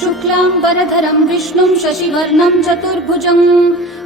शुक्लाम्बरधरं विष्णुं शशिवर्णं चतुर्भुजं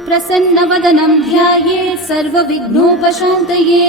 प्रसन्नवदनं ध्यायेत् सर्वविघ्नोपशान्तये।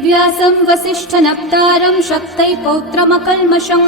व्यासं वसिष्ठनप्तारं शक्तैः पौत्रमकल्मषं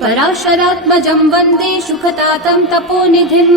पराशरात्मजं वन्दे सुखतातं तपोनिधिं।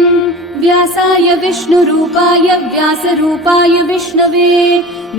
व्यासाय विष्णुरूपाय व्यासरूपाय विष्णवे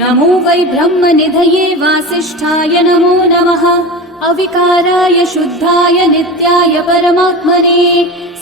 नमो वै ब्रह्मनिधये वासिष्ठाय नमो नमः। अविकाराय शुद्धाय नित्याय परमात्मने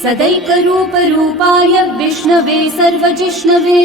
सदैकरूपरूपाय विष्णवे सर्वजिष्णवे।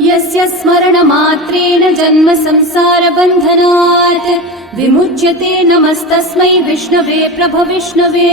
यस्य स्मरणमात्रेण जन्म संसारबन्धनात् विमुच्यते नमस्तस्मै विष्णवे प्रभविष्णवे।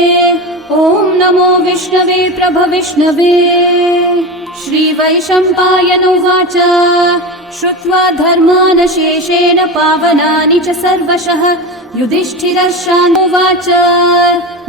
ॐ नमो विष्णवे प्रभविष्णवे। श्रीवैशम्पायनोवाच श्रुत्वा धर्मानशेषेण पावनानि च सर्वशः युधिष्ठिरः शान्तोवाच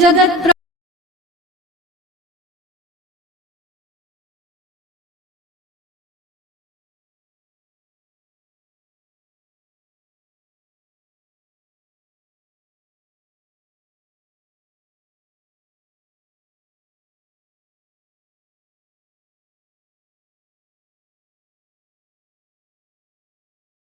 जगत्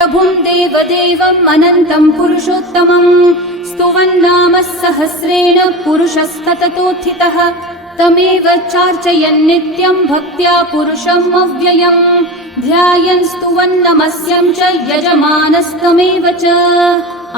प्रभुं देवदेवम् अनन्तं पुरुषोत्तमं स्तुवन्नाम सहस्रेण पुरुषस्तततोत्थितः तमेव चार्चयन् नित्यं भक्त्या पुरुषम् अव्ययम् ध्यायन् स्तुवन्नमस्यं च यजमानस्तमेव च।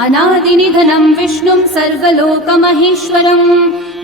अनादिनिधनं विष्णुं सर्वलोकमहेश्वरम्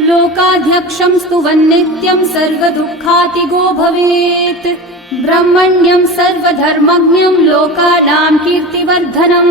लोकाध्यक्षं स्तुवन् नित्यं सर्वदुःखातिगो भवेत्। ब्रह्मण्यं सर्वधर्मज्ञं लोकानां कीर्तिवर्धनं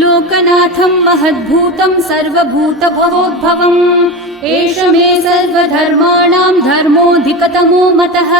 लोकनाथं महद्भूतं सर्वभूतभवोद्भवम्। एष मे सर्वधर्माणां धर्मोऽधिकतमो मतः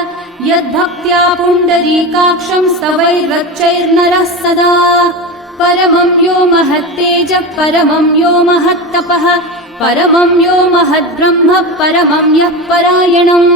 यद्भक्त्या पुण्डरीकाक्षं स्तवैरर्चैर्नरः सदा। परमं यो महत्तेजः परमं यो महत्तपः परमं यो महद्ब्रह्म परमं यः परायणम्।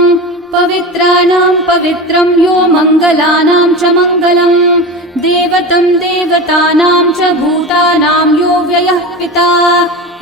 पवित्राणां पवित्रं यो मङ्गलानां च मङ्गलम् देवतं देवतानां च भूतानां यो व्ययः पिता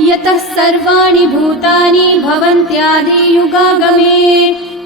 यतः सर्वाणि भूतानि भवन्त्यादियुगागमे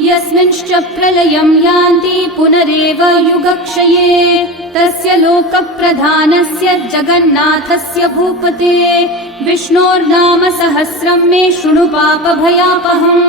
यस्मिंश्च प्रलयं यान्ति पुनरेव युगक्षये तस्य लोकप्रधानस्य जगन्नाथस्य भूपते विष्णोर्नाम सहस्रं मे शृणु पापभयापहम्।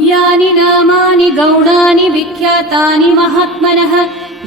यानि नामानि गौणानि विख्यातानि महात्मनः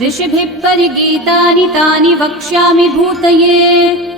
ऋषिभिः परिगीतानि तानि वक्ष्यामि भूतये।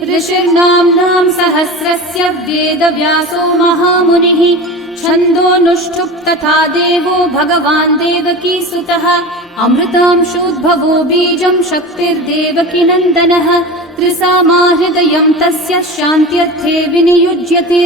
ऋषिर्नाम्नां सहस्रस्य वेदव्यासो महामुनिः छन्दोऽनुष्ठुप् तथा देवो भगवान् देवकीसुतः अमृतांशोद्भवो बीजं शक्तिर्देवकी नन्दनः त्रिसामाहृदयं तस्य शान्त्यर्थे विनियुज्यते।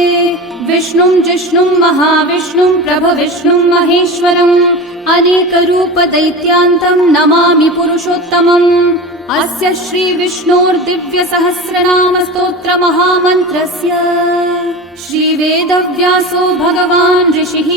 विष्णुं जिष्णुं महाविष्णुं प्रभविष्णुं महेश्वरम् अनेकरूपदैत्यान्तं नमामि पुरुषोत्तमम्। अस्य श्रीविष्णोर्दिव्यसहस्रनाम स्तोत्रमहामन्त्रस्य श्रीवेदव्यासो भगवान् ऋषिः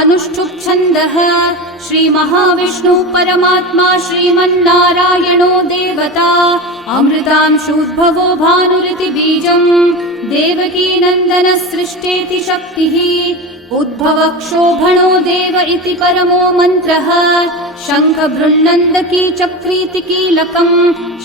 अनुष्ठुप्-छन्दः श्रीमहाविष्णुः परमात्मा श्रीमन्नारायणो देवता अमृतांशोद्भवो भानुरिति बीजम् देवकी नन्दनः सृष्टेति शक्तिः उद्भवः क्षोभणो देव इति परमो मन्त्रः शङ्ख बृन्नन्दकी चक्रीति कीलकम्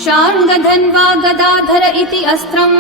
शार्ङ्गधन्वा गदाधर इति अस्त्रम्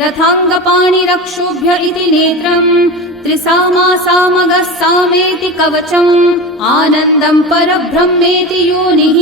रथाङ्गपाणिरक्षोभ्य इति नेत्रम् त्रिसामा सामगः सामेति कवचम् आनन्दम् परब्रह्मेति योनिः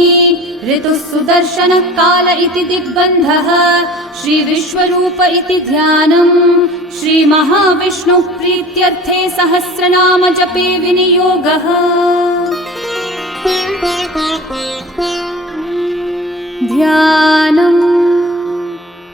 ऋतुः सुदर्शनः काल इति दिग्बन्धः श्रीविश्वरूप इति ध्यानम् श्रीमहाविष्णुः प्रीत्यर्थे सहस्रनाम जपे विनियोगः। ध्यानम्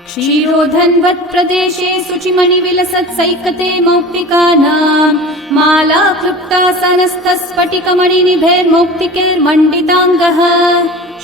क्षीरोधन्वत्प्रदेशे शुचिमणिविलसत्सैकते मौक्तिकानां माला क्लृप्तासनस्तस्फटिकमणिनिभैर्मौक्तिकैर्मण्डिताङ्गः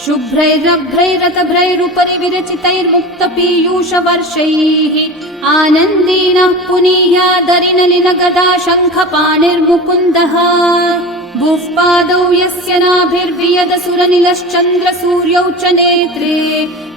शुभ्रैरभ्रैरतभ्रैरुपरि विरचितैर्मुक्तपीयूषवर्षैः आनन्देन पुनीयादरिनलिनगदा शङ्खपाणिर्मुकुन्दः भुःपादौ यस्य नाभिर्वियदसुरनिलश्चन्द्रसूर्यौ च नेत्रे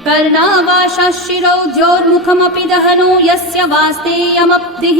कर्णावाशाः शिरौद्योर्मुखमपि दहनो यस्य वास्तेयमब्धिः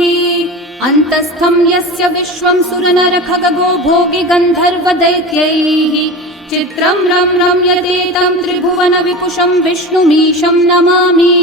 अन्तस्थं यस्य विश्वं सुरनरखगो भोगि गन्धर्वदैत्यैः चित्रं रम्यतेतं त्रिभुवन विपुषं विष्णुमीशं नमामि।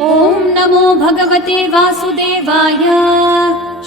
ॐ नमो भगवते वासुदेवाय।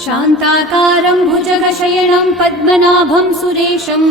शान्ताकारं भुजगशयनं पद्मनाभं सुरेशं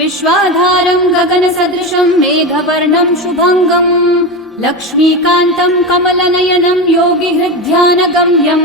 विश्वाधारं गगनसदृशं मेघवर्णं शुभङ्गं लक्ष्मीकान्तं कमलनयनं योगिहृद्ध्यानगम्यं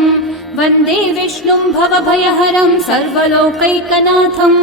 वन्दे विष्णुं भवभयहरं सर्वलोकैकनाथम्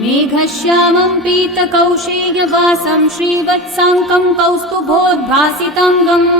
मेघश्यामं पीतकौशेयवासं श्रीवत्साङ्कं कौस्तुभोद्भासिताङ्गम्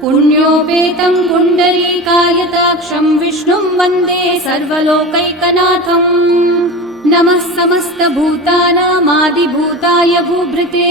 पुण्योपेतं पुण्डरीकायताक्षं विष्णुं वन्दे सर्वलोकैकनाथम् नमः समस्तभूतानामादिभूताय भूभृते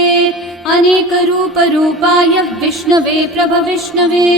अनेकरूपरूपाय विष्णवे प्रभविष्णवे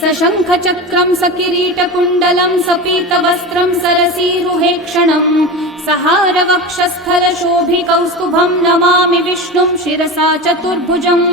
सशङ्खचक्रं सकिरीटकुण्डलं सपीतवस्त्रं सरसीरुहेक्षणं सहारवक्षस्थलशोभिकौस्तुभं नमामि विष्णुं शिरसा चतुर्भुजम्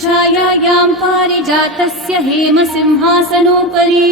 छायायां पारिजातस्य हेमसिंहासनोपरि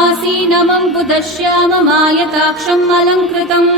आसीनमम्बुदश्याममायताक्षम् अलङ्कृतम्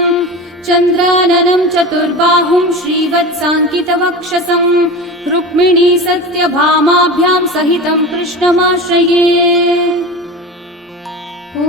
चन्द्राननं चतुर्बाहुं श्रीवत्साङ्कितवक्षसं रुक्मिणी सत्यभामाभ्यां सहितं कृष्णमाश्रये। ॐ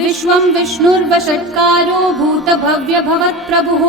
विश्वं विष्णुर्वषट्कारो भूतभव्यभवत्प्रभुः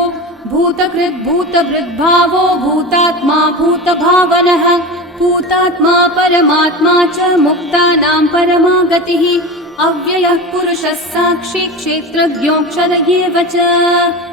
भूतकृद्भूतभृद्भावो भूतात्मा भूतभावनः भूतात्मा परमात्मा च मुक्तानां परमा गतिः अव्ययः पुरुषः साक्षी क्षेत्रज्ञोऽक्षर एव च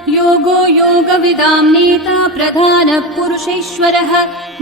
योगो योगविदां नेता प्रधानः पुरुषेश्वरः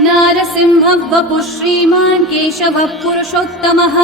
नारसिंहः वपुः श्रीमान् केशवः पुरुषोत्तमः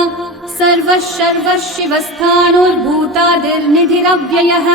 सर्वः शर्वः शिवस्थाणोर्भूतादिर्निधिरव्ययः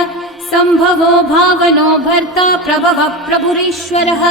सम्भवो भावनो भर्ता प्रभवः प्रभुरीश्वरः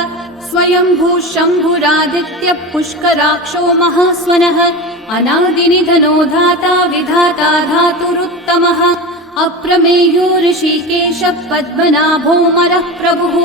स्वयंभू शम्भुरादित्यः पुष्कराक्षो महास्वनः अनादिनिधनो धाता विधाता धातुरुत्तमः अप्रमेयो ऋषिकेशः पद्मनाभोऽमरः प्रभुः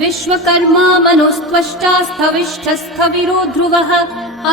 विश्वकर्मा मनुस्त्वष्टा स्थविष्ठस्थविरो ध्रुवः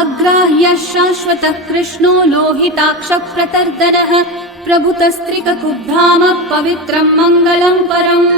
अग्राह्यः शाश्वतः कृष्णो लोहिताक्षः प्रतर्दनः प्रभुतस्त्रिककुब्धामः पवित्रं मङ्गलं परम्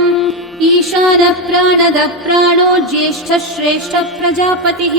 ईशानः प्राणदः प्राणो ज्येष्ठः श्रेष्ठः प्रजापतिः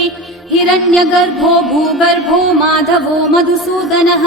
हिरण्यगर्भो भूगर्भो माधवो मधुसूदनः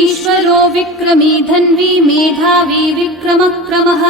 ईश्वरो विक्रमी धन्वी मेधावी विक्रमक्रमः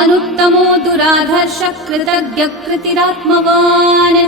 अनुत्तमो दुराधर्षः कृतज्ञः कृतिरात्मवान्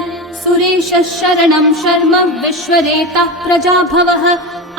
सुरेशः शरणं शर्म विश्वरेतः प्रजाभवः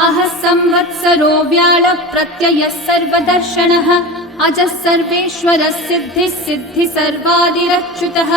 अहः संवत्सरो व्याळः प्रत्ययः सर्वदर्शनः अजः सर्वेश्वरः सिद्धिः सिद्धि सर्वादिरच्युतः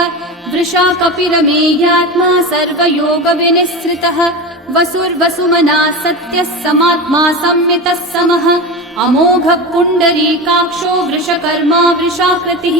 वृषा कपिरमेयात्मा सर्वयोगविनिःसृतः वसुर्वसुमना सत्यः समात्मा संमितः समः अमोघः पुण्डरीकाक्षो वृषकर्मा वृषाकृतिः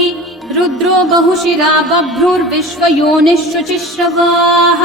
रुद्रो बहुशिरा बभ्रुर्विश्वयोनिः शुचिश्रवाः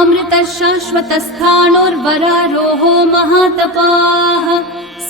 अमृतः शाश्वतस्थाणोर्वरारोहो महातपाः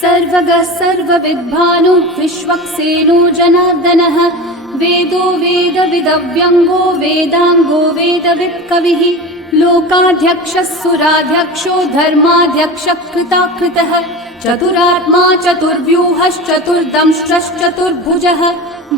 सर्वगः सर्वविद्भानुः विश्वक्सेनो जनार्दनः वेदो वेदविदव्यङ्गो वेदाङ्गो वेदवित्कविः लोकाध्यक्षः सुराध्यक्षो धर्माध्यक्षः कृताकृतः चतुरात्मा चतुर्व्यूहश्चतुर्दंष्ट्रश्चतुर्भुजः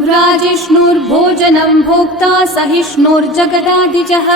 भ्राजिष्णुर्भोजनं भोक्ता सहिष्णुर्जगदादिजः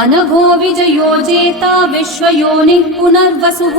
अनघो विजयो जेता विश्वयोनिः पुनर्वसुः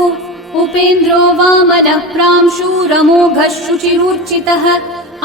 उपेन्द्रो वामनः प्रांशुरमोघः शुचिरूर्चितः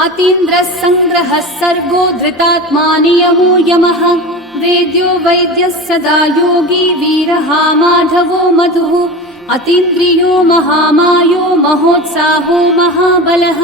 अतीन्द्रः सङ्ग्रहः सर्गो धृतात्मा नियमो यमः वेद्यो वैद्यः सदा योगी वीरः माधवो मधुः अतीन्द्रियो महामायो महोत्साहो महाबलः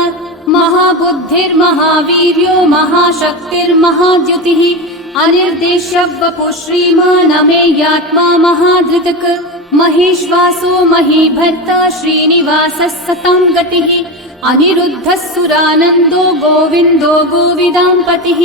महाबुद्धिर्महावीर्यो महाशक्तिर्महाद्युतिः अनिर्देश्य वपुः श्रीमान् अमेयात्मा महाधृतक् महेश्वासो महीभर्ता श्रीनिवासः सतां गतिः अनिरुद्धः सुरानन्दो गोविन्दो गोविदाम्पतिः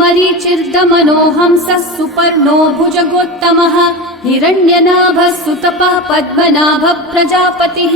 मरीचिर्दमनोहंसः सुपर्णो भुजगोत्तमः हिरण्यनाभः सुतपः पद्मनाभः प्रजापतिः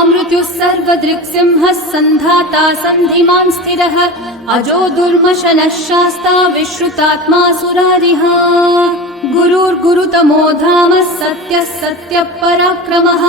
अमृत्युः सर्वदृक्सिंहः सन्धाता सन्धिमान् स्थिरः अजो दुर्मशनः शास्ता विश्रुतात्मा सुरारिः गुरुर्गुरुतमो धामः सत्यः सत्यः पराक्रमः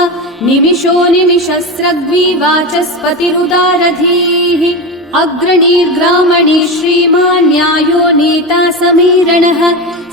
निमिषो निमिषस्रग्वी वाचस्पतिरुदारधीः अग्रणीर्ग्रामणी श्रीमान् न्यायो नेता समीरणः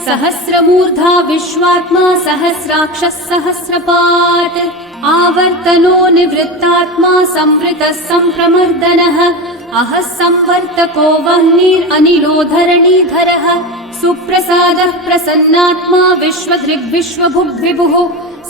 सहस्रमूर्धा विश्वात्मा सहस्राक्षः सहस्रपात् आवर्तनो निवृत्तात्मा संवृतः सम्प्रमर्दनः अहः संवर्तको वह्निरनिलो धरणीधरः सुप्रसादः प्रसन्नात्मा विश्वदृग्विश्वभुग्विभुः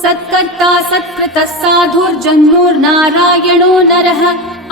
सत्कर्ता सत्कृतः साधुर्जन्मोर्नारायणो नरः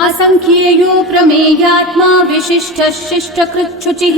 असंख्येयो प्रमेयात्मा विशिष्टः शिष्टकृच्छुचिः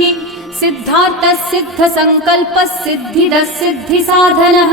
सिद्धार्थः सिद्धसङ्कल्पः सिद्धिदः सिद्धिसाधनः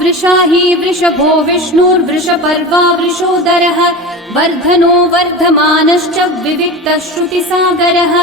वृषाही वृषभो विष्णुर्वृषपर्वा वृषोदरः वर्धनो वर्धमानश्च विविक्तः श्रुतिसागरः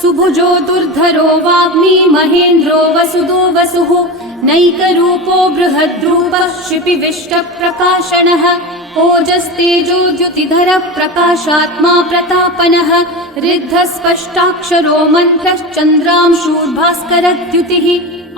सुभुजो दुर्धरो वाग्मी महेन्द्रो वसुदो वसुः नैकरूपो बृहद्रूपः क्षिपिविष्टप्रकाशनः ओजस्तेजो द्युतिधरः प्रकाशात्मा प्रतापनः ऋद्धस्पष्टाक्षरो मन्त्रश्चन्द्रांशूर्भास्करद्युतिः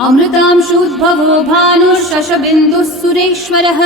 अमृतांशूद्भवो भानुर्शशबिन्दुः सुरेश्वरः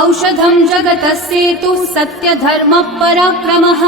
औषधं जगतः सेतुः सत्यधर्मः पराक्रमः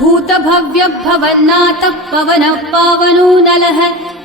भूतभव्यभवन्नाथः पवनः पावनो नलः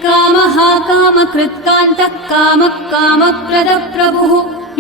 कामः कामकृत्कान्तः कामः कामप्रदः प्रभुः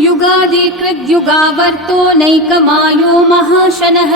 युगादिकृद्युगावर्तो नैकमायो महाशनः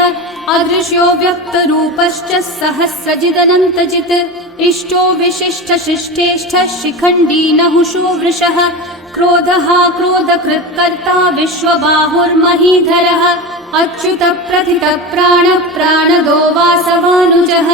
अदृश्यो व्यक्तरूपश्च सहस्रजिदनन्तजित् इष्टो विशिष्टशिष्टेष्ठः शिखण्डी नहुषो वृषः क्रोधः क्रोधकृत्कर्ता विश्वबाहुर्महीधरः अच्युतः प्रथितः प्राणः प्राणदो वासवानुजः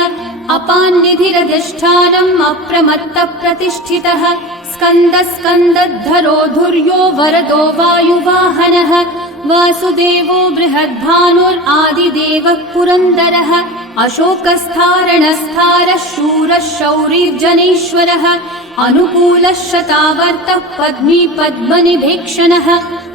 अपान्निधिरधिष्ठानम् अप्रमत्तः प्रतिष्ठितः स्कन्दः स्कन्दद्धरो धुर्यो वरदो वायुवाहनः वासुदेवो बृहद्भानुरादिदेवः पुरन्दरः अशोकस्थारणस्थारः शूरः शौरिर्जनेश्वरः अनुकूलः शतावर्तः पद्मी पद्मनिभीक्षणः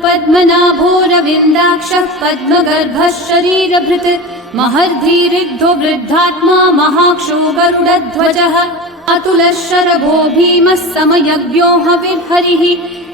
पद्मनाभोरविन्दाक्षः पद्मगर्भः शरीरभृत् महर्धिरिग्धो वृद्धात्मा महाक्षो गरुडध्वजः अतुलः शरभो भीमः समयज्ञो हविर्हरिः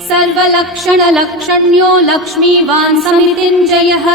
सर्वलक्षणलक्षण्यो लक्ष्मीवान् समितिञ्जयः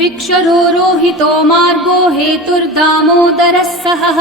विक्षरो रोहितो मार्गो हेतुर्दामोदरः सहः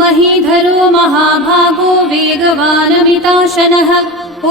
महीधरो महाभागो वेगवानमिताशनः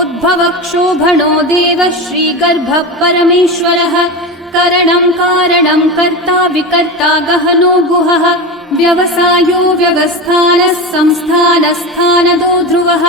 उद्भवक्षोभणो देवः श्रीगर्भः परमेश्वरः करणं कारणं कर्ता विकर्ता गहनो गुहः व्यवसायो व्यवस्थानः संस्थानस्थानदो ध्रुवः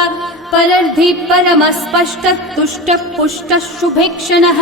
परर्धि परमस्पष्टः तुष्टः पुष्टः शुभेक्षणः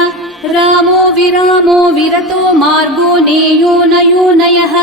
रामो विरामो विरतो मार्गो नेयो नयो नयः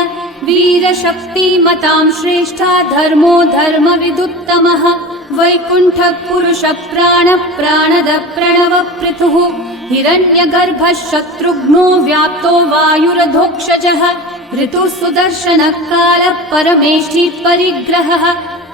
वीरशक्तिमतां श्रेष्ठा धर्मो धर्मविदुत्तमः वैकुण्ठः पुरुषः प्राणः प्राणदः प्रणवः पृथुः हिरण्यगर्भः शत्रुघ्नो व्याप्तो वायुरधोक्षजः ऋतुः सुदर्शनः कालः परमेष्ठी परिग्रहः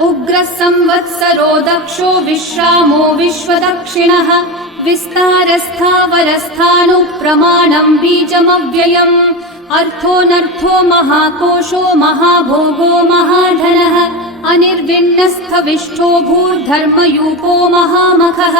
उग्रः संवत्सरो दक्षो विश्रामो विश्वदक्षिणः विस्तारस्थावरस्थाणु प्रमाणं बीजमव्ययम् अर्थोऽनर्थो महाकोशो महाभोगो महाधनः अनिर्विण्णस्थविष्ठो भूर्धर्मयूपो महामखः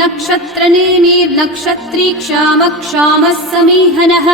नक्षत्रनेमिर्नक्षत्री क्षामः समीहनः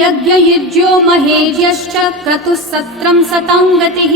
यज्ञयुज्यो महेज्यश्च क्रतुः सत्रं सताङ्गतिः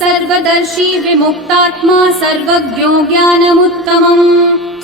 सर्वदर्शी विमुक्तात्मा सर्वज्ञो ज्ञानमुत्तमम्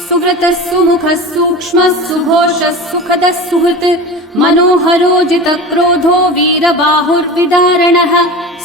सुव्रतः सुमुखः सूक्ष्मः सुघोषः सुखदः सुहृत् मनोहरो जितक्रोधो वीरबाहुर्विदारणः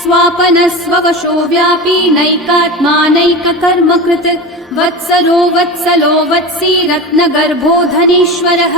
स्वापनः स्ववशो व्यापी नैकात्मा नैककर्मकृत् वत्सरो वत्सलो वत्सी रत्नगर्भो धनीश्वरः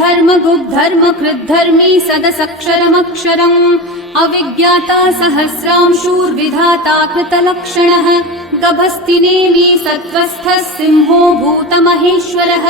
धर्मगुग्धर्मकृद्धर्मी सदसक्षरमक्षरम् अविज्ञाता सहस्रांशूर्विधाता कृतलक्षणः गभस्तिनेमि सत्त्वस्थः सिंहो भूतमहेश्वरः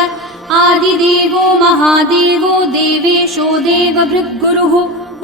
आदिदेवो महादेवो देवेशो देवभृद्गुरुः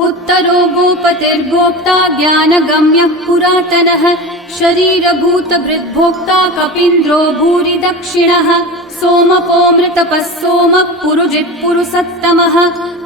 उत्तरो गोपतिर्गोप्ता ज्ञानगम्यः पुरातनः शरीरभूतभृद्भोक्ता कपीन्द्रो भूरि दक्षिणः सोमपोऽमृतपः सोमः पुरुजित्पुरुसत्तमः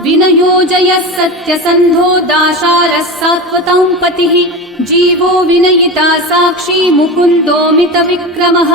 विनयोजयः सत्यसन्धो दाशारः सात्वतां पतिः जीवो विनयिता साक्षी मुकुन्दोऽमितविक्रमः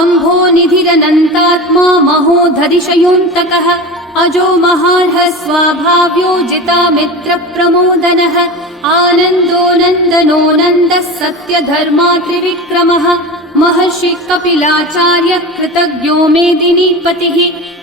अम्भोनिधिरनन्तात्मा महोधरिशयोऽन्तकः अजो महार्हः स्वाभाव्यो जितामित्रप्रमोदनः आनन्दो नन्दनो नन्दः सत्यधर्मा त्रिविक्रमः महर्षि कपिलाचार्य कृतज्ञो मेदिनीपतिः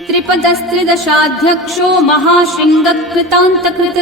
त्रिपदस्त्रिदशाध्यक्षो महाशृङ्गकृतान्तकृत्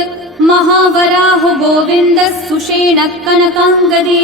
महावराहो गोविन्दः सुषेणः कनकाङ्गदी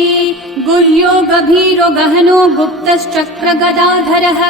गुह्यो गभीरो गहनो गुप्तश्चक्रगदाधरः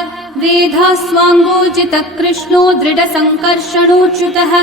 वेधास्वाङ्गोजितः कृष्णो दृढसङ्कर्षणोच्युतः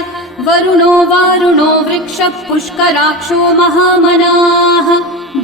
वरुणो वारुणो वृक्षः पुष्कराक्षो महामनाः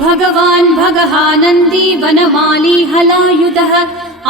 भगवान् भगहानन्दी वनमाली हलायुधः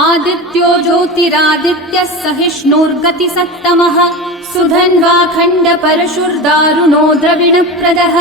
आदित्यो ज्योतिरादित्यः सहिष्णुर्गतिसत्तमः सुधन्वाखण्ड परशुर्दारुणो द्रविणप्रदः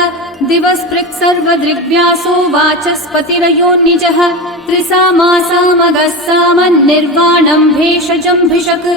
दिवस्पृक् सर्वदृग्व्यासो वाचस्पतिरयो निजः त्रिसामासामगः सामन्निर्वाणं भेषजम्भिषक्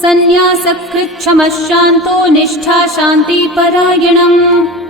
सन्न्यासकृच्छमः शान्तो निष्ठा शान्तिपरायणम्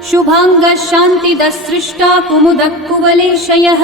शुभाङ्गः शान्तिदः सृष्टा कुमुदः कुवलेशयः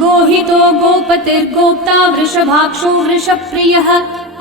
गोहितो गोपतिर्गोप्ता वृषभाक्षो वृषप्रियः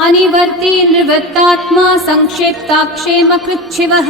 अनिवर्ती निवृत्तात्मा संक्षेप्ताक्षेमकृच्छिवः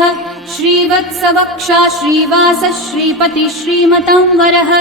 श्रीवत्सवक्षा श्रीवासः श्रीपतिः श्रीमतांवरः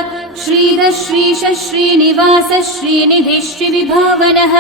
श्रीधः श्रीशः श्रीनिवासः श्रीनिधिः श्रीविभावनः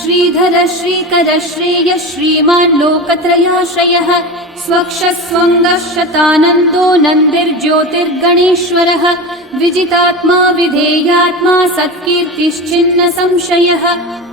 श्रीधरः श्रीकरः श्रेयः श्रीमान् लोकत्रयाश्रयः स्वक्षः स्वङ्गः शतानन्दो नन्दिर्ज्योतिर्गणेश्वरः विजितात्मा विधेयात्मा सत्कीर्तिश्चिन्न संशयः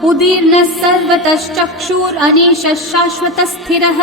उदीर्णः सर्वतश्चक्षुरनीशः शाश्वतस्थिरः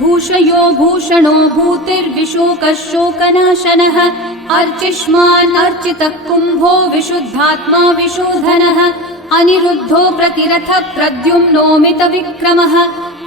भूषयो भूषणो भूतिर्विशोकः शोकनाशनः अर्चिष्मान् अर्चितः कुम्भो विशुद्धात्मा विशोधनः अनिरुद्धो प्रतिरथः प्रद्युम्नोमितविक्रमः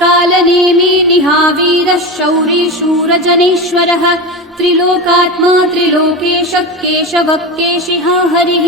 कालनेमी निहावीरः शौरी शूरजनेश्वरः त्रिलोकात्मा त्रिलोकेशः केशवः केशिहा हरिः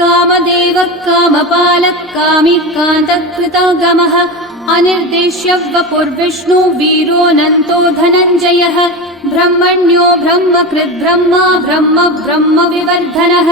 कामदेवः कामपालः कामिकान्तः कृतागमः अनिर्देश्य वपुर्विष्णु वीरोऽनन्तो धनञ्जयः ब्रह्मण्यो ब्रह्मकृद् ब्रह्मा ब्रह्म ब्रह्मविवर्धनः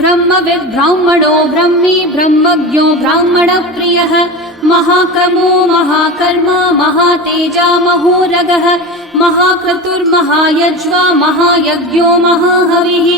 ब्रह्मविद् ब्राह्मणो ब्रह्मी ब्रह्मज्ञो ब्राह्मणप्रियः महाकर्मो महाकर्मा महातेजा महोरगः महाक्रतुर्महायज्वा महायज्ञो महाहविः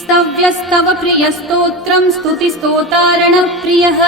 स्तव्यस्तव प्रियस्तोत्रं स्तुतिस्तोतारणप्रियः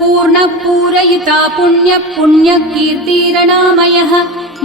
पूर्णपूरयिता पुण्यकीर्तिरणामयः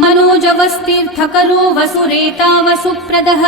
मनोजवस्तीर्थकरो वसुरेता वसुप्रदः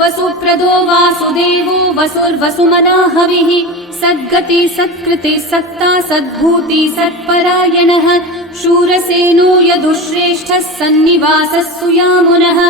वसुप्रदो वासुदेवो वसुर्वसुमनाहविः सद्गति सत्कृति सत्ता सद्भूति सत्परायणः शूरसेनो यदुश्रेष्ठः सन्निवासः सुयामुनः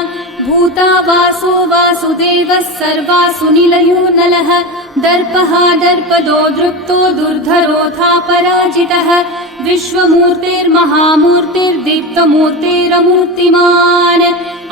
भूता वासो वासुदेवः सर्वासु निलयो नलः दर्पः दर्पदो दृप्तो दुर्धरोऽथा पराजितः विश्वमूर्तिर्महामूर्तिर्दीप्तमूर्तिरमूर्तिमान्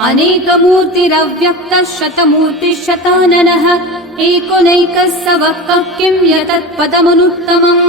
अनेकमूर्तिरव्यक्तः शतमूर्तिः शताननः एकोनैकः सवः किं यतत्पदमनुत्तमम्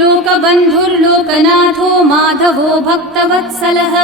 लोकबन्धुर्लोकनाथो माधवो भक्तवत्सलः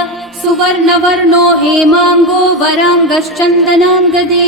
सुवर्णवर्णो हेमाङ्गो वराङ्गश्चन्दनाङ्गदे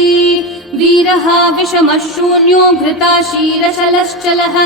वीरः विषमः शून्यो घृताशीरशलश्चलः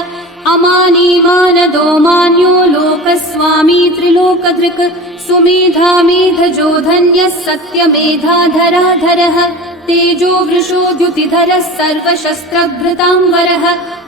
अमानीमानदो मान्यो लोकस्वामी त्रिलोकधृक् सुमेधा मेधजो धन्यः सत्यमेधाधराधरः तेजो वृषो द्युतिधरः सर्वशस्त्रभृतांवरः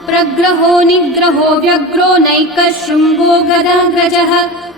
प्रग्रहो निग्रहो व्यग्रो नैकः शृङ्गो गदाग्रजः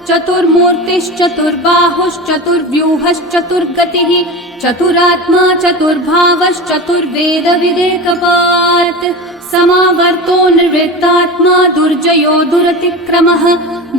चतुर्मूर्तिश्चतुर्बाहुश्चतुर्व्यूहश्चतुर्गतिः चतुरात्मा चतुर्भावश्चतुर्वेदविदेकपात् समावर्तो निर्वृत्तात्मा दुर्जयो दुरतिक्रमः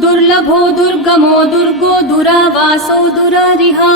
दुर्लभो दुर्गमो दुर्गो दुरावासो दुरारिहा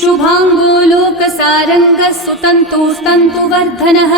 शुभाङ्गो लोकसारङ्गः सुतन्तुस्तन्तुवर्धनः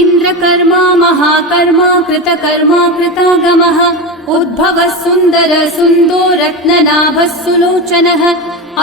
इन्द्रकर्मा महाकर्मा कृतकर्मा कृतागमः उद्भवः सुन्दर सुन्दो रत्ननाभः सुलोचनः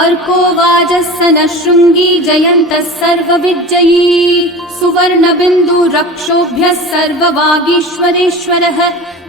अर्को वाजस्सनः शृङ्गी जयन्तः सर्वविजयी सुवर्णबिन्दुरक्षोभ्यः सर्ववागीश्वरेश्वरः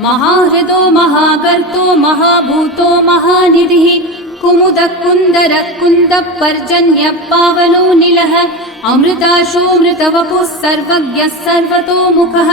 महाहृदो महागर्तो महाभूतो महानिधिः कुमुदकुन्दरकुन्दः पर्जन्यः पावनो निलः अमृताशोऽमृतवपुः सर्वज्ञः सर्वतोमुखः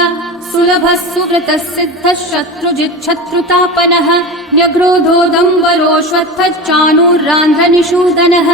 सुलभः सुव्रतः सिद्धः शत्रुजिच्छत्रुतापनः न्यग्रोधोदम्बरोऽश्वत्थश्चाणूर्रान्ध्रनिषूदनः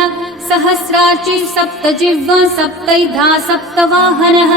सहस्रार्ची सप्तजिह्वा सप्तैधा सप्तवाहनः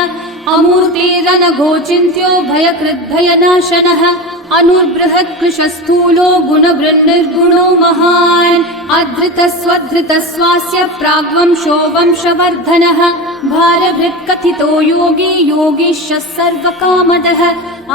अमूर्तिरनघोचिन्त्यो भयकृद्भयनाशनः अनुर्बृहत्कृशस्थूलो गुणवृन्निर्गुणो महान् अधृतस्वधृतस्वास्य प्राग्वंशो वंशवर्धनः भारभृत्कथितो योगी योगीशः सर्वकामदः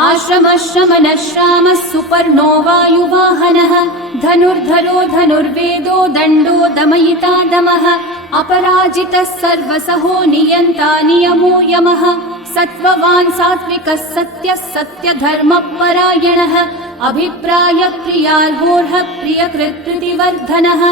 आश्रमः शमनः श्रामः सुपर्णो वायुवाहनः धनुर्धरो धनुर्वेदो दण्डो दमयिता दमः अपराजितः सर्वसहो नियन्ता नियमो यमः सत्त्ववान् सात्विकः सत्यः सत्यधर्मपरायणः अभिप्राय प्रियार्होर्ह प्रियकृत्कृतिवर्धनः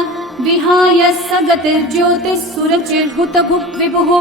विहाय स गतिर्ज्योतिः सुरचिर्हुतभुग्विभुः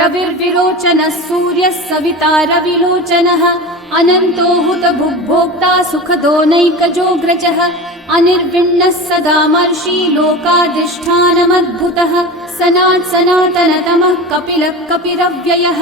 रविर्विरोचनः सूर्यः सविता रविलोचनः अनन्तो हुतभुग्भोक्ता सुखदो नैकजोऽग्रजः अनिर्विण्णः सदामर्षि लोकाधिष्ठानमद्भुतः सनात् सनातनतमः कपिलः कपिरव्ययः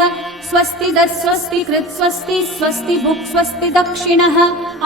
स्वस्तिदः स्वस्तिकृत् स्वस्ति स्वस्ति भुक् स्वस्ति दक्षिणः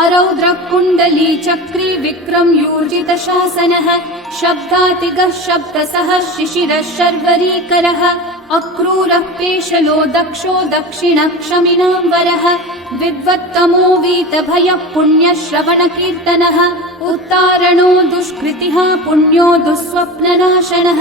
अरौद्रः कुण्डली चक्री विक्रमयूर्जितशासनः शब्दातिगः शब्दसः शिशिरः शर्वरीकरः अक्रूरः पेशलो दक्षो दक्षिणः क्षमिनाम्बरः विद्वत्तमो वीतभयः पुण्यश्रवणकीर्तनः उत्तारणो दुष्कृतिः पुण्यो दुःस्वप्ननाशनः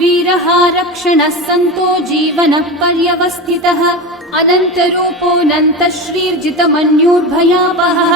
वीरः रक्षणः सन्तो जीवनः पर्यवस्थितः अनन्तरूपोऽनन्तश्रीर्जितमन्युर्भयावहः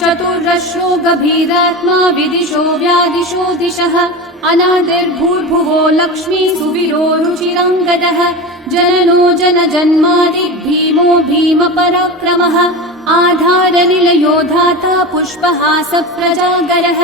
चतुर्रश्रो गभीरात्मा विदिशो व्यादिशो दिशः अनादिर्भूर्भुवो लक्ष्मी सुवीरो रुचिराङ्गदः जननो जनजन्मादि भीमो भीमपराक्रमः आधारनिलयो धाता पुष्पहास प्रजागरः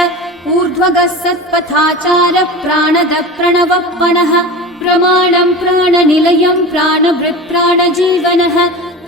ऊर्ध्वगः सत्पथाचारः प्राणदः प्रणवप्पणः प्रमाणं प्राणनिलयं प्राणभृत् प्राणजीवनः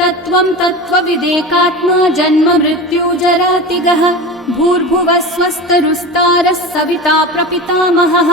तत्त्वं तत्त्वविदेकात्मा जन्म मृत्युजरातिगः भूर्भुवः स्वस्तरुस्तारः सविता प्रपितामहः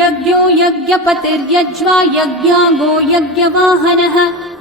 यज्ञो यज्ञपतिर्यज्वा यज्ञागो यज्ञवाहनः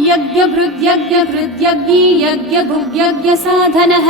यज्ञभृद्यज्ञकृद्यज्ञी यज्ञभुग्यज्ञसाधनः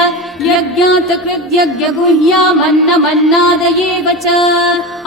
यज्ञात् कृद्यज्ञगुह्यामन्नमन्नादयेव च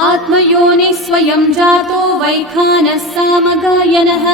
आत्मयोनिः स्वयं जातो वैखानः सामगायनः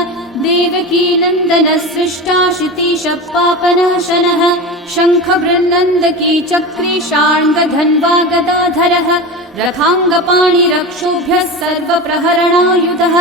देवकीनन्दनः सृष्टा शितीशः पापनाशनः शङ्खवृन्नन्दकी चक्री शार्ङ्गधन्वा गदाधरः रथाङ्गपाणिरक्षोभ्यः सर्वप्रहरणायुधः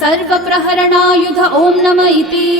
सर्वप्रहरणायुध ॐ नम इति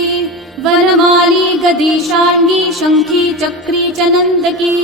वनमाली गदी शार्ङ्गी शङ्खी चक्री च नन्दकी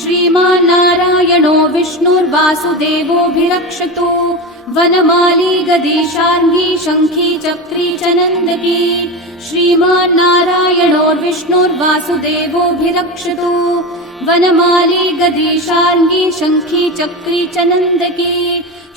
श्रीमान्नारायणो विष्णुर्वासुदेवोऽभिरक्षतु वनमाली गदी शार्ङ्गी शङ्खी चक्री च नन्दकी श्रीमान्नारायणो विष्णुर्वासुदेवोऽभिरक्षतु वनमाली गदी शार्ङ्गी शङ्खी चक्री च नन्दकी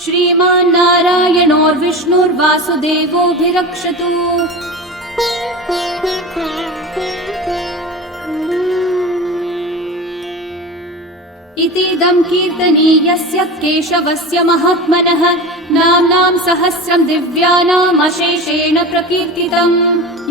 श्रीमान्नारायणो विष्णुर्वासुदेवोऽभिरक्षतु इतीदं कीर्तनीयस्य केशवस्य महात्मनः नाम्नां सहस्रं दिव्यानामशेषेण प्रकीर्तितम्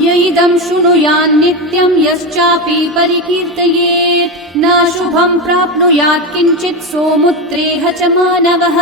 य इदं शृणुयान् नित्यं यश्चापि परिकीर्तयेत् नाशुभं प्राप्नुयात् किञ्चित् सोमुत्रेह च मानवः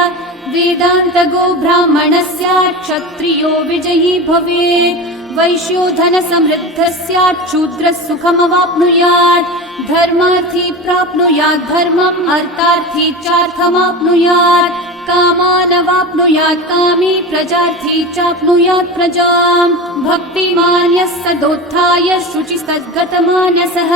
वेदान्तगो ब्राह्मणः स्यात् क्षत्रियो विजयी भवेत् वैश्यो धनसमृद्धः स्यात् शूद्रः सुखमवाप्नुयात् धर्मार्थी प्राप्नुयात् धर्मम् अर्थार्थी चार्थमाप्नुयात् कामानवाप्नुयात् कामी प्रजार्थी चाप्नुयात् प्रजाम् भक्तिमान् यः सदोत्थाय शुचिसद्गतमानसः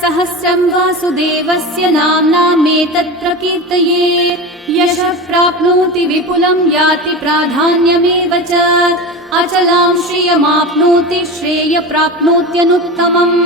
सहस्रं वासुदेवस्य नाम्नामेतत् प्रकीर्तयेत् यशः प्राप्नोति विपुलं याति प्राधान्यमेव च अचलां श्रियमाप्नोति श्रेय प्राप्नोत्यनुत्तमम्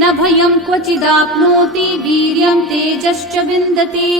न भयं क्वचिदाप्नोति वीर्यं तेजश्च विन्दति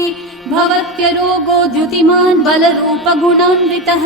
भवत्यरोगो द्युतिमान् बलरूपगुणान्वितः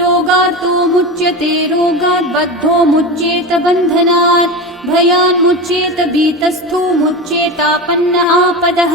रोगार्तो मुच्यते रोगात् बद्धो मुच्येत बन्धनात् भयान् मुच्येत भीतस्थो मुच्येतापन्न आपदः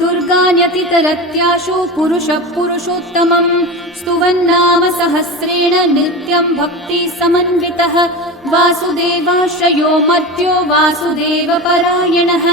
दुर्गान्यतितरत्याशु पुरुषः पुरुषोत्तमम् स्तुवन्नाम सहस्रेण नित्यं भक्ति समन्वितः वासुदेवाश्रयो मर्त्यो वासुदेवपरायणः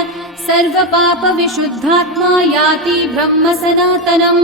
सर्वपापविशुद्धात्मा याति ब्रह्म सनातनम्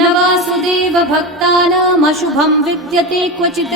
न वासुदेव भक्तानामशुभं विद्यते क्वचित्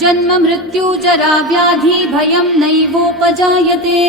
जन्म मृत्यु जरा व्याधि भयं नैवोपजायते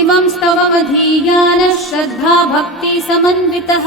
इमं स्तवमधीयानः श्रद्धा भक्ति समन्वितः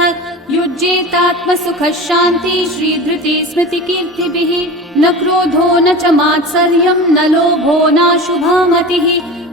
युज्येतात्मसुखः शान्ति श्रीधृति स्मृतिकीर्तिभिः न क्रोधो न च मात्सर्यं न लोभो नाशुभा मतिः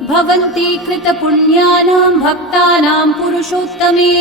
भवन्ति कृतपुण्यानां भक्तानां पुरुषोत्तमे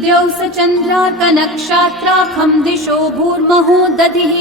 द्यौस चन्द्रार्कनक्षत्राखं दिशो भूर्महो दधिः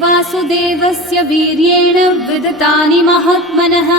वासुदेवस्य वीर्येण विदतानि महात्मनः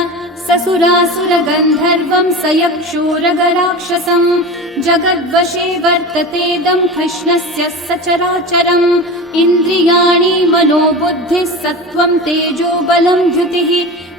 ससुरासुरगन्धर्वं स यक्षोरगराक्षसं जगद्वशे वर्ततेदं कृष्णस्य सचराचरम् इन्द्रियाणि मनोबुद्धिः सत्त्वं तेजो बलं द्युतिः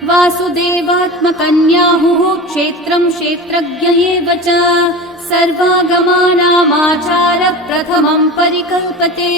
वासुदेवात्मकन्याहुः क्षेत्रं क्षेत्रज्ञ एव च सर्वागमानामाचार प्रथमं परिकल्पते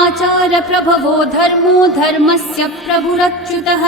आचार प्रभवो धर्मो धर्मस्य प्रभुरच्युतः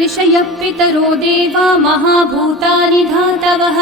ऋषयः पितरो देवा महाभूतानि धातवः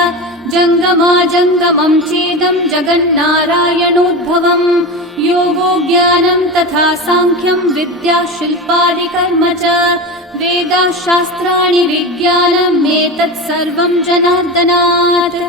जङ्गमा जङ्गमं चेदं जगन्नारायणोद्भवम् योगो ज्ञानं तथा साङ्ख्यं विद्या शिल्पादिकर्म च वेदाः शास्त्राणि विज्ञानम् एतत् सर्वं जनार्दनात्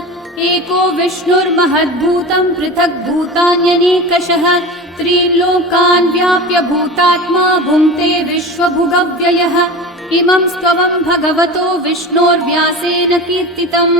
एको विष्णुर्महद्भूतं पृथक् भूतान्यनेकशः त्रिलोकान् व्याप्य भूतात्मा भुङ्क्ते विश्वभुगव्ययः इमं स्तवं भगवतो विष्णोर्व्यासेन कीर्तितं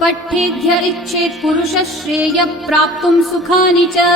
पठेद्य इच्छेत् पुरुषः श्रेयः प्राप्तुं सुखानि च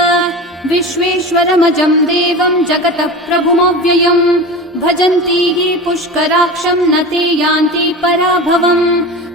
विश्वेश्वरमजं देवं जगतः प्रभुमव्ययम् भजन्ति ये पुष्कराक्षं न ते यान्ति पराभवम्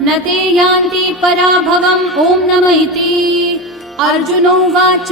न ते यान्ति पराभवम् ॐ नमः इति अर्जुनोवाच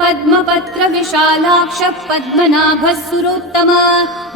पद्मपत्र विशालाक्ष पद्मनाभः सुरोत्तम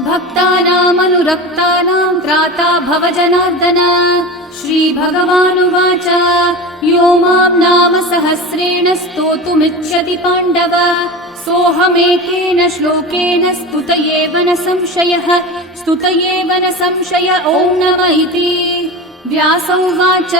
भक्तानामनुरक्तानां त्राता भव जनार्दन श्रीभगवानुवाच यो मां नाम सहस्रेण स्तोतुमिच्छति पाण्डव सोऽहमेकेन श्लोकेन स्तुत एव न संशय ॐ नमः इति व्यास उवाच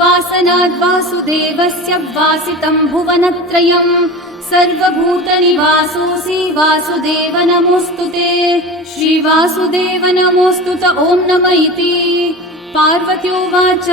वासनाद् वासुदेवस्य वासितं भुवनत्रयम् सर्वभूतनिवासोऽसि वासुदेव नमोऽस्तुते श्रीवासुदेव नमोऽस्तुत ॐ नमः इति पार्वत्योवाच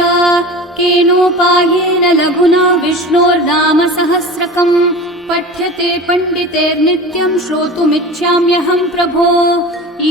केनोपायेन लघुना विष्णोर्नाम सहस्रकम् पठ्यते पण्डितेर्नित्यं श्रोतुमिच्छाम्यहं प्रभो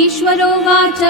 ईश्वरोवाच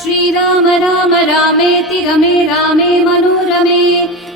श्रीराम राम रामेति रमे रामे मनोरमे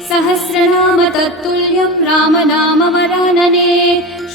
सहस्रनाम तत्तुल्यं राम नाम वरानने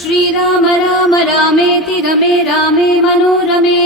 श्रीराम राम रामेति रमे रामे मनोरमे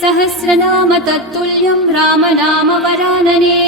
सहस्रनाम तत्तुल्यं राम नाम वरानने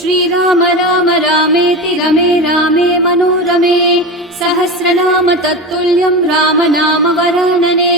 श्रीराम राम रामेति रमे रामे मनोरमे सहस्रनाम तत्तुल्यं राम नाम वरानने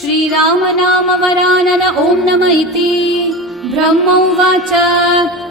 श्रीराम नाम वरानन ॐ नमः इति ब्रह्म उवाच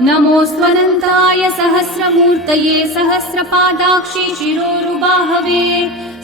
नमोऽस्त्वनन्ताय सहस्रमूर्तये सहस्रपादाक्षि शिरोरुबाहवे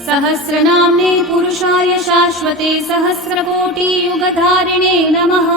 सहस्रनाम्ने पुरुषाय शाश्वते सहस्रकोटियुगधारिणे नमः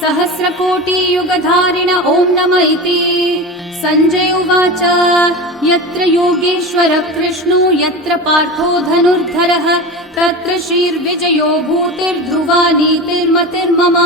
सहस्रकोटियुगधारिण ॐ नमः इति सञ्जय उवाच यत्र योगेश्वर कृष्णो यत्र पार्थो धनुर्धरः तत्र श्रीर्विजयो भूतिर्ध्रुवा नीतिर्मतिर्मम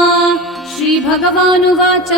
श्रीभगवानुवाच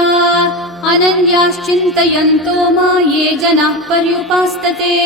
अनन्याश्चिन्तयन्तो मा ये जनाः पर्युपासते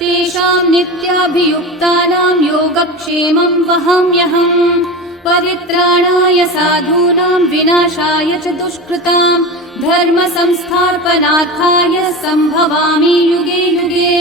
तेषां नित्याभियुक्तानां योगक्षेमं वहाम्यहम् परित्राणाय साधूनां विनाशाय च दुष्कृतां धर्म संस्थापनार्थाय संभवामि युगे युगे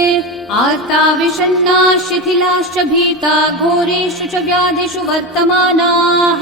आर्ता विषण्णाः शिथिलाश्च भीता घोरेषु च व्याधिषु वर्तमानाः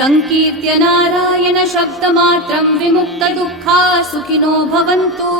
संकीर्त्य नारायण शब्दमात्रं विमुक्तदुःखा सुखिनो भवन्तु।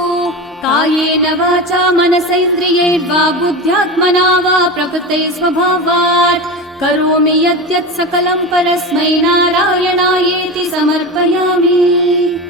कायेन वाचा मनसेन्द्रियैर्वा बुद्ध्यात्मना वा प्रकृते स्वभावात् करोमि यद्यत् सकलं परस्मै नारायणायेति समर्पयामि।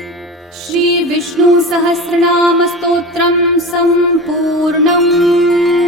श्री विष्णु सहस्रनाम स्तोत्रम् सम्पूर्णम्।